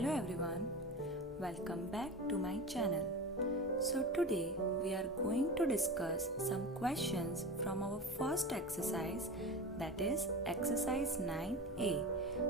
Hello everyone, welcome back to my channel. So today we are going to discuss some questions from our first exercise, that is exercise 9A.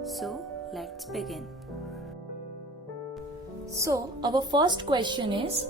So let's begin. So our first question is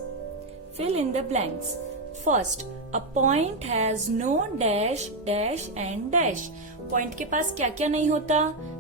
fill in the blanks. First, a point has no dash, dash and dash. Point के पास क्या क्या नहीं होता?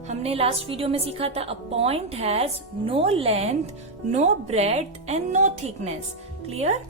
हमने last video में सीखा था a point has no length, no breadth and no thickness. Clear?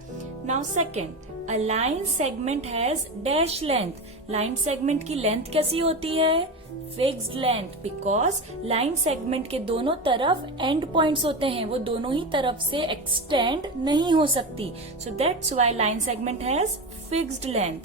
Now second, a line segment has dash length. Line segment की लेंथ कैसी होती है? Fixed length, because line segment के दोनों तरफ एंड पॉइंट्स होते हैं, वो दोनों ही तरफ से एक्सटेंड नहीं हो सकती. So that's why line segment has fixed length.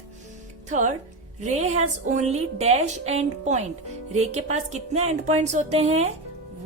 Third, ray has only dash end point. Ray के पास कितने एंड पॉइंट्स होते हैं?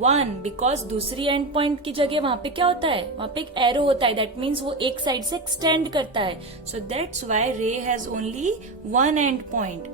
1, बिकॉज दूसरी एंड पॉइंट की जगह वहां पे क्या होता है? वहां पे एक एरो होता है. दैट मीन्स वो एक साइड से एक्सटेंड करता है. सो दैट्स व्हाई रे has only 1 and point.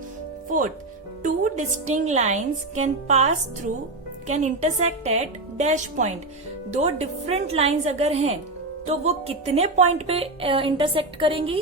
Fourth, 2 distinct lines can intersect at dash point. 2 different lines अगर हैं तो वो कितने पॉइंट पे इंटरसेक्ट करेंगी?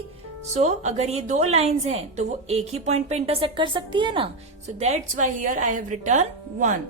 अगर ये 2 लाइन्स हैं तो वो एक ही पॉइंट पे इंटरसेक्ट कर सकती है ना. So that's why here I have written 1.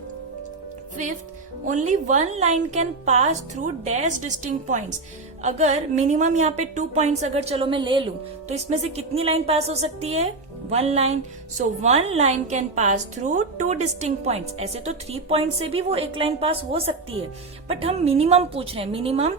Fifth, only 1 line can pass through dash distinct points. अगर मिनिमम यहाँ पे 2 पॉइंट्स अगर चलो मैं ले लूं तो इसमें से कितनी लाइन पास हो सकती है? 1 line. So 1 line can pass through 2 distinct points. ऐसे तो 3 पॉइंट से भी वो एक लाइन पास हो सकती है, बट हम मिनिमम पूछ रहे हैं. मिनिमम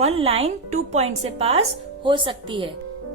1 लाइन 2 पॉइंट से पास हो सकती है.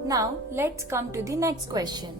Now let's come to the next question.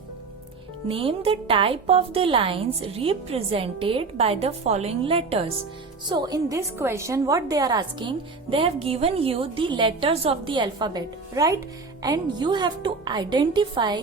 Name the type of the lines represented by the following letters. So in this question what they are asking, they have given you the letters of the alphabet, right? And you have to identify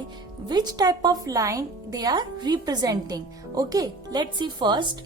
which type of line they are representing. Okay, let's see first.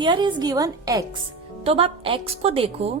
Here is given X. तो अब आप X को देखो,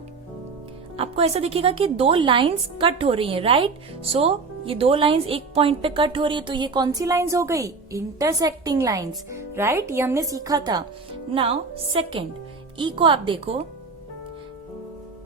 आपको ऐसा दिखेगा कि 2 lines cut हो रही हैं, राइट? सो ये 2 लाइंस एक पॉइंट पे कट हो रही है, तो ये कौन सी लाइंस हो गई? Intersecting lines, right? ये हमने सीखा था. नाउ सेकेंड, ई को आप देखो.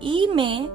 ई में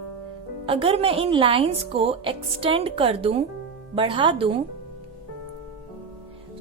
अगर मैं इन लाइंस को एक्सटेंड कर दूं, बढ़ा दूं,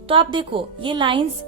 तो आप देखो ये लाइंस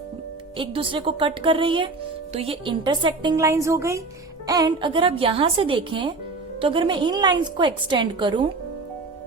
एक दूसरे को कट कर रही है, तो ये इंटरसेक्टिंग लाइंस हो गई. एंड अगर आप यहां से देखें तो अगर मैं इन लाइंस को एक्सटेंड करूं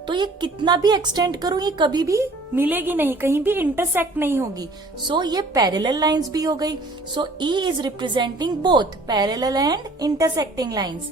तो ये कितना भी एक्सटेंड करूं ये कभी भी मिलेगी नहीं, कहीं भी इंटरसेक्ट नहीं होगी. सो ये पैरेलल लाइंस भी हो गई. So E is representing both parallel and intersecting lines.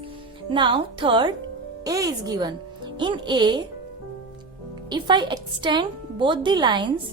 Now third, A is given. In A if I extend both the lines,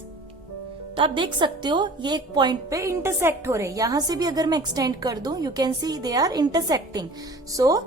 तो आप देख सकते हो ये एक पॉइंट पे इंटरसेक्ट हो रहे हैं. यहां से भी अगर मैं एक्सटेंड कर दूं, you can see they are intersecting. So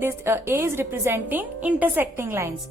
this A is representing intersecting lines.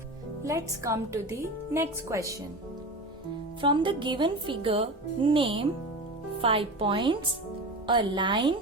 Let's come to the next question. From the given figure, name 5 points, a line,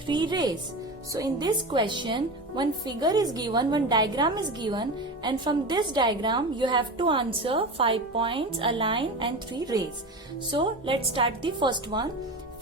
3 rays. So in this question, one figure is given, one diagram is given, and from this diagram you have to answer 5 points, a line and 3 rays. So let's start the first one.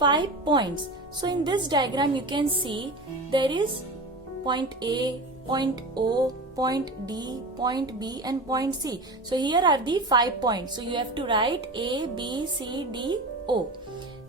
5 points. So in this diagram you can see there is point A, point O, point D, point B and point C. So here are the 5 points. So you have to write A, B, C, D, O.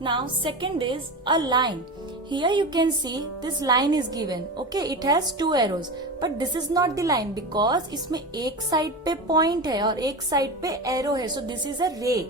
Now second is a line. Here you can see this line is given. Okay, it has 2 arrows. But this is not the line because इसमें एक side पे point है और एक side पे arrow है. So this is a ray,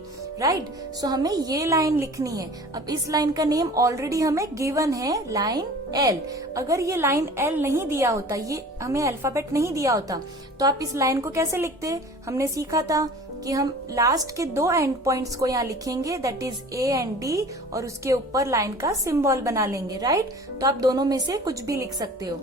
right? So हमें ये लाइन लिखनी है. अब इस लाइन का नेम ऑलरेडी हमें गिवन है, लाइन L. अगर ये लाइन L नहीं दिया होता, ये हमें अल्फाबेट नहीं दिया होता, तो आप इस लाइन को कैसे लिखते? हमने सीखा था कि हम लास्ट के 2 एंड पॉइंट्स को यहाँ लिखेंगे, that is A and D, और उसके ऊपर लाइन का सिंबल बना लेंगे, राइट? तो आप दोनों में से कुछ भी लिख सकते हो.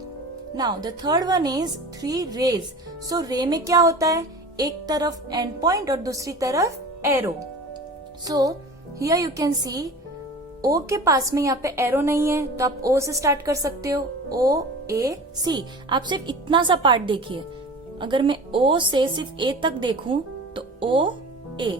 Now the third one is 3 rays. So ray में क्या होता है? एक तरफ एंड पॉइंट और दूसरी तरफ arrow. So here you can C O के पास में यहाँ पे एरो नहीं है, तो आप O से स्टार्ट कर सकते हो. O A C. आप सिर्फ इतना सा पार्ट देखिए. अगर मैं O से सिर्फ A तक देखूं तो O A,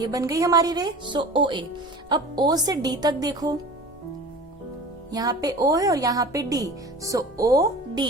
ये बन गई हमारी रे. सो O A. अब O से D तक देखो, यहाँ पे O है और यहाँ पे D. सो O D.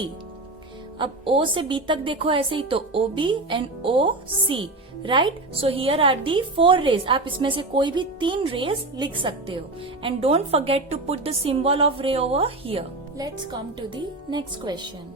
अब O से B तक देखो ऐसे ही, तो OB and OC, right. So here are the 4 rays. आप इसमें से कोई भी 3 रेज लिख सकते हो. And don't forget to put the symbol of ray over here. Let's come to the next question.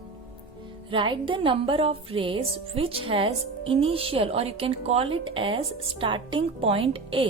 Write the number of rays which has initial, or you can call it as starting point A.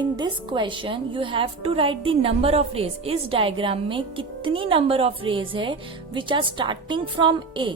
In this question you have to write the number of rays. इस diagram में कितनी number of rays है which are starting from A,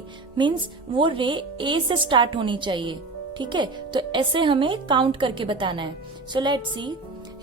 means वो ray A से start होनी चाहिए. ठीक है, तो ऐसे हमें count करके बताना है. So let's see.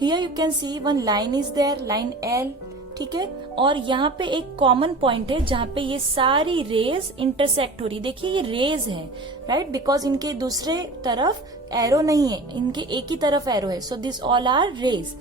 Here you can see one line is there, line L. ठीक है, और यहाँ पे एक कॉमन पॉइंट है जहाँ पे ये सारी रेज इंटरसेक्ट हो रही. देखिए ये रेज है, राइट, बिकॉज इनके दूसरे तरफ एरो नहीं है, इनके एक ही तरफ एरो है. So this all are rays.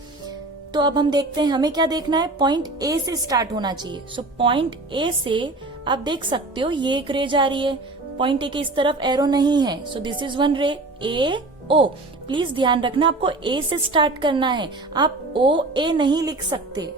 तो अब हम देखते हैं हमें क्या देखना है. पॉइंट ए से स्टार्ट होना चाहिए. सो पॉइंट ए से आप देख सकते हो ये एक रे जा रही है. पॉइंट ए के इस तरफ एरो नहीं है. सो दिस इज वन रे, ए ओ. प्लीज ध्यान रखना, आपको ए से स्टार्ट करना है. आप ओ ए नहीं लिख सकते,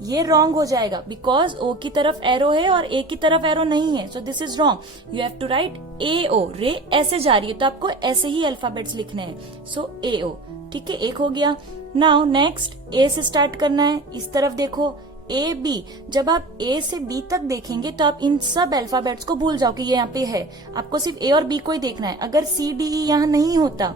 ये रॉन्ग हो जाएगा, बिकॉज ओ की तरफ एरो है और ए की तरफ एरो नहीं है. So this is wrong. You have to write A O. Ray ऐसे जा रही है तो आपको ऐसे ही अल्फाबेट्स लिखने हैं. सो ए ओ. ठीक है, एक हो गया. नाउ नेक्स्ट ए से स्टार्ट करना है. इस तरफ देखो ए बी. जब आप ए से बी तक देखेंगे तो आप इन सब अल्फाबेट्स को भूल जाओ कि ये यहाँ पे है. आपको सिर्फ ए और बी को ही देखना है. अगर सी डी ई यहाँ नहीं होता,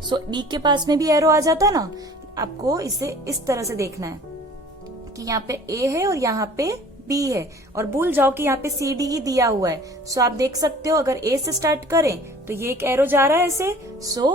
सो बी के पास में भी एरो आ जाता ना. आपको इसे इस तरह से देखना है कि यहाँ पे ए है और यहाँ पे बी है, और भूल जाओ कि यहाँ पे सी डी ई दिया हुआ है. सो आप देख सकते हो अगर ए से स्टार्ट करें तो ये एक एरो जा रहा है ऐसे. सो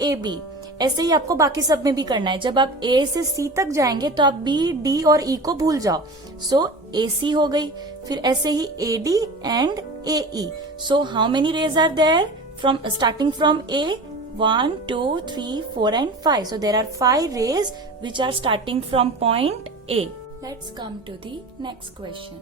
ए बी. ऐसे ही आपको बाकी सब में भी करना है. जब आप ए से सी तक जाएंगे तो आप बी डी और ई को भूल जाओ. सो ए सी हो गई. फिर ऐसे ही A D and A E. So how many rays are there from starting from A? 1, 2, 3, 4 and 5. So there are 5 rays which are starting from point A. Let's come to the next question.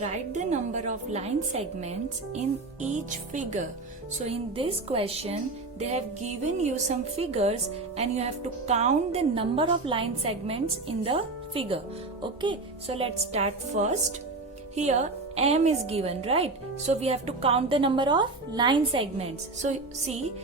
Write the number of line segments in each figure. So in this question, they have given you some figures and you have to count the number of line segments in the figure. Okay, so let's start first. Here M is given, right? So we have to count the number of line segments. So see,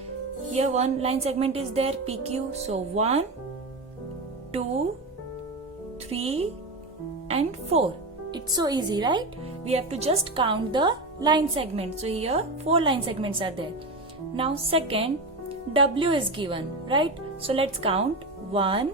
here one line segment is there, PQ. So 1, 2, 3 and 4. It's so easy, right? We have to just count the line segments. So here 4 line segments are there. Now second, W is given, right? So let's count 1,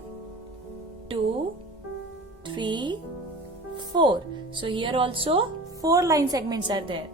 2, 3, 4. So here also 4 line segments are there.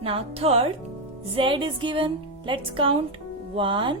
Now third, Z is given. Let's count 1,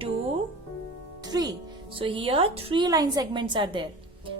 2, 3. So here 3 line segments are there.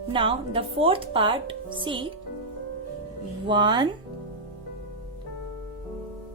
Now the fourth part, see, 1,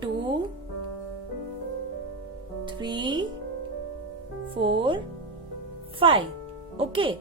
2, 3, 4, 5. Okay,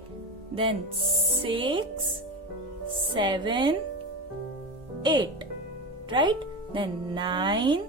then 6, 7, 8, right? Then 9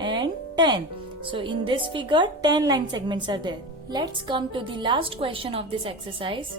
and 10. So in this figure 10 line segments are there. Let's come to the last question of this exercise.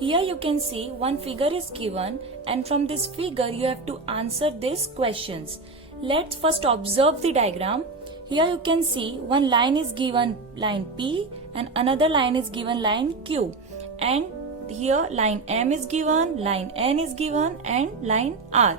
Here you can see one figure is given and from this figure you have to answer these questions. Let's first observe the diagram. Here you can see one line is given, line P, and another line is given, line Q. And here line M is given, line N is given and line R.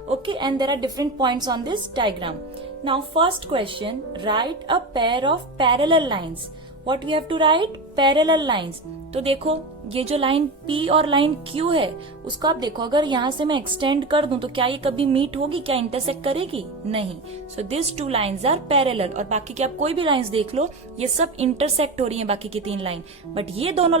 Okay, and there are different points on this diagram. Now first question, write a pair of parallel lines. What we have to write? Parallel lines. तो देखो ये जो line P और line Q है उसको आप देखो, अगर यहाँ से मैं एक्सटेंड कर दूं तो क्या ये कभी मीट होगी, क्या इंटरसेक्ट करेगी? नहीं. So this 2 lines are parallel. और बाकी की आप कोई भी लाइन्स देख लो, ये सब इंटरसेक्ट हो रही हैं बाकी की 3 लाइन. बट ये दोनों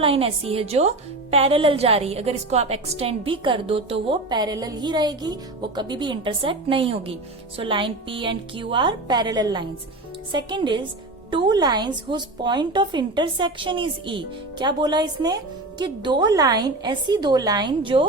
लाइन ऐसी है जो पैरेलल जा रही है. अगर इसको आप एक्सटेंड भी कर दो तो वो पैरेलल ही रहेगी, वो कभी भी इंटरसेक्ट नहीं होगी. So line P and Q are parallel lines. Second is 2 lines whose point of intersection is E. क्या बोला इसने कि 2 लाइन, ऐसी 2 लाइन जो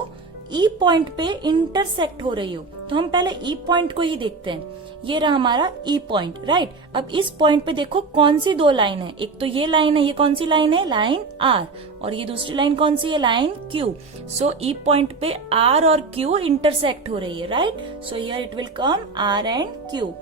ई पॉइंट पे इंटरसेक्ट हो रही हो। तो हम पहले ई पॉइंट को ही देखते हैं। ये रहा हमारा ई पॉइंट, राइट। अब इस पॉइंट पे देखो कौन सी दो लाइन है, एक तो ये लाइन है, ये कौन सी लाइन है, लाइन आर, और ये दूसरी लाइन कौन सी है, line Q. So E point पे आर और क्यू इंटरसेक्ट हो रही है, right. So here it will come R and Q.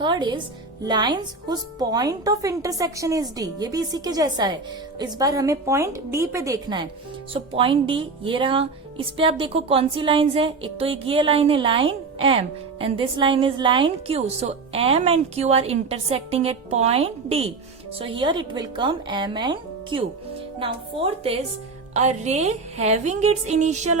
Third is lines whose point of intersection is D. ये भी इसी के जैसा है, इस बार हमें पॉइंट डी पे देखना है। सो पॉइंट डी ये रहा, इस पे आप देखो कौन सी लाइन्स है, एक तो एक ये लाइन है line M and this line is line Q. So M and Q are intersecting at point D. So here it will come M and Q. Now fourth is a ray having its initial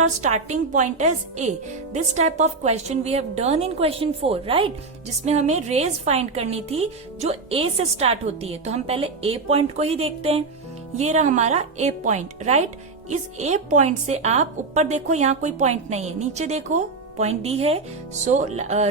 or starting point as A. This type of question we have done in question 4, right? जिसमें हमें rays find करनी थी जो A से start होती है। तो हम पहले A point को ही देखते हैं। ये रहा हमारा A point, right? इस A point से आप ऊपर देखो, यहाँ कोई point नहीं है, नीचे देखो point D है, so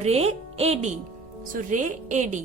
ray AD, so ray AD।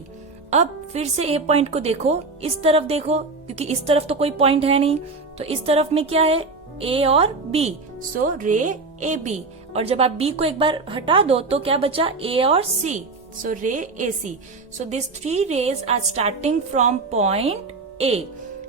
अब फिर से A पॉइंट को देखो, इस तरफ देखो, क्योंकि इस तरफ तो कोई पॉइंट है नहीं, तो इस तरफ में क्या है, A और B, सो रे AB। और जब आप B को एक बार हटा दो तो क्या बचा, A और C, so ray AC। So this 3 rays are starting from point A।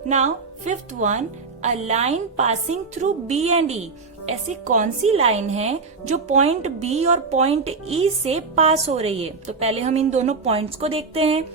Now fifth one, a line passing through B and E। ऐसी कौन सी लाइन है जो पॉइंट B और पॉइंट E से पास हो रही है। तो पहले हम इन दोनों पॉइंट्स को देखते हैं।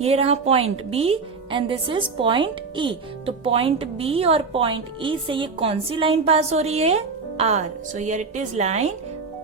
ये रहा point B and this is point E। तो पॉइंट B और पॉइंट E से ये कौन सी लाइन पास हो रही है, R। So here it is line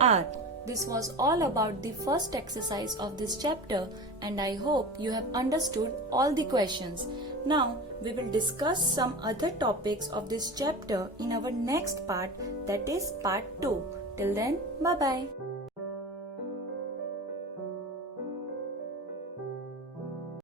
R। This was all about the first exercise of this chapter and I hope you have understood all the questions. Now we will discuss some other topics of this chapter in our next part, that is part 2. Till then, bye bye.